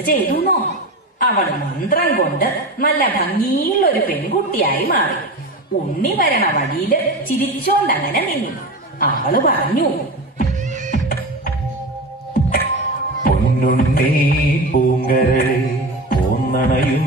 എന്ത് ചെയ്തുന്നോ? അവള് മന്ത്രം കൊണ്ട് നല്ല ഭംഗിയുള്ള ഒരു പെൺകുട്ടിയായി മാറി. ഉണ്ണി വരണ വഴിയില് ചിരിച്ചോണ്ടങ്ങനെ നിന്നു. അവള് പറഞ്ഞു, പൊന്നുണ്ണി പൂങ്കരളെ പോന്നണയും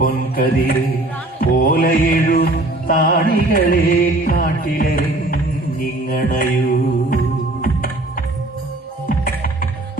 പൊൻകതിരെ ഓലയെഴുത്താണികളെ കാട്ടിലെറിഞ്ഞിങ്ങണയൂ.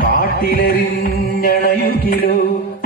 കാട്ടിലെറിഞ്ഞണയുകിലോ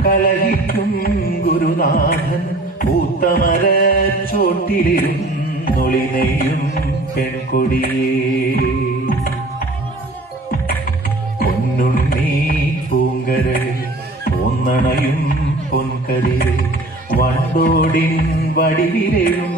കലഹിക്കും ഗുരുനാഥൻ പൂത്തമര ചോട്ടിലിരുന്നൊളിനെയും പെൺകൊടിയേ. പൊന്നുണ്ണി പൂങ്കരളെ പോന്നണയും പൊൻകതിരെ വണ്ടോടിൻ വടിവിലെയും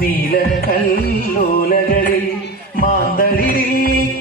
നീലക്കല്ലോലകളിൽ മാന്തളിരിൽ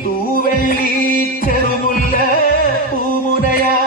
തൂവെള്ളി ചെറുമുല്ല പൂമുനയാ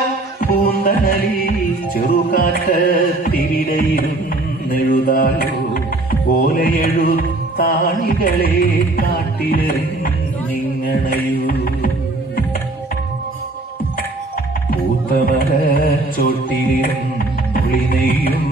പൂന്തണലി ചെറുകാറ്റത്തിവിടയിരുന്നെഴുതാലോ ഓലയെഴുത്താണികളെ കാട്ടിലെറിഞ്ഞിങ്ങണയൂ. പൂത്തമര ചോട്ടിലിരുന്നൊളിനെയും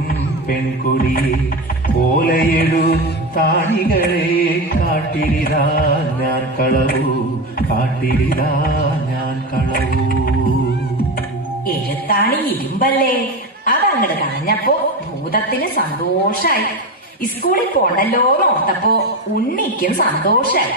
പെൺകൊടിയെ ഓലയെഴുത്താണികളെ കാട്ടിലിതാ ഞാൻ കളവൂ, കാട്ടിലിതാ ഞാൻ കളവൂ. എഴുത്താണി ഇരുമ്പല്ലേ? അതങ്ങട് കളഞ്ഞപ്പോ ഭൂതത്തിന് സന്തോഷായി. സ്കൂളിൽ പോണ്ടല്ലോ ഓർത്തപ്പോ ഉണ്ണിക്കും സന്തോഷായി.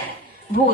ഭൂത